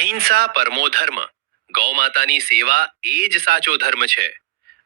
અહિંસા પરમો ધર્મ. ગૌમાતાની સેવા એ જ સાચો ધર્મ છે.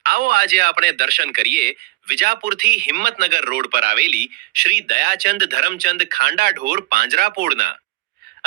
આવો આજે આપણે દર્શન કરીએ વિજાપુરથી હિંમતનગર રોડ પર આવેલી શ્રી દયાચંદ ધરમચંદ ખાંડા ઢોર પાંજરાપોળના.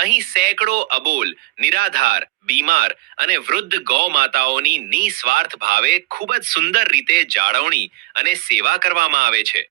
અહીં સેંકડો અબોલ, નિરાધાર, બીમાર અને વૃદ્ધ ગૌ માતાઓની નિસ્વાર્થ ભાવે ખૂબ જ સુંદર રીતે જાળવણી અને સેવા કરવામાં આવે છે.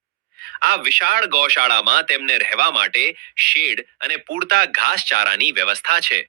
આ વિશાળ ગૌશાળામાં તેમને રહેવા માટે શેડ અને પૂરતા ઘાસચારાની વ્યવસ્થા છે.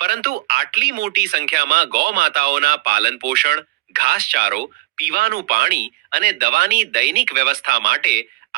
પરંતુ આટલી મોટી સંખ્યામાં ગૌ માતાઓના પાલન પોષણ, ઘાસચારો, પીવાનું પાણી અને દવાની દૈનિક વ્યવસ્થા માટે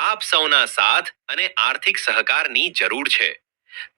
આપ સૌના સાથ અને આર્થિક સહકારની જરૂર છે.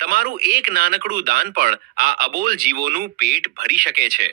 તમારું એક નાનકડું દાન પણ આ અબોલ જીવોનું પેટ ભરી શકે છે.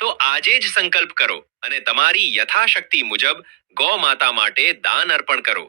તો આજે જ સંકલ્પ કરો અને તમારી યથાશક્તિ મુજબ ગૌ માતા માટે દાન અર્પણ કરો.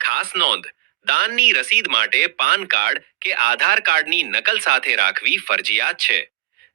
ખાસ નોંધ, દાનની રસીદ માટે પાન કાર્ડ કે આધાર કાર્ડની નકલ સાથે રાખવી ફરજિયાત છે.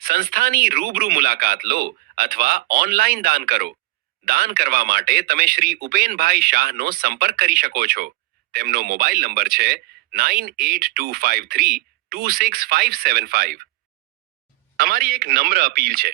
સંસ્થાની રૂબરૂ મુલાકાત લો અથવા ઓનલાઈન દાન કરો. દાન કરવા માટે તમે શ્રી ઉપેનભાઈ શાહનો સંપર્ક કરી શકો છો. તેમનો મોબાઈલ નંબર છે 9825326575. અમારી એક નમ્ર અપીલ છે,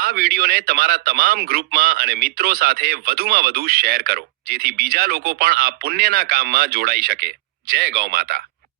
આ વિડીયોને તમારા તમામ ગ્રુપમાં અને મિત્રો સાથે વધુમાં વધુ શેર કરો, જેથી બીજા લોકો પણ આ પુણ્યના કામમાં જોડાઈ શકે. જય ગૌ માતા.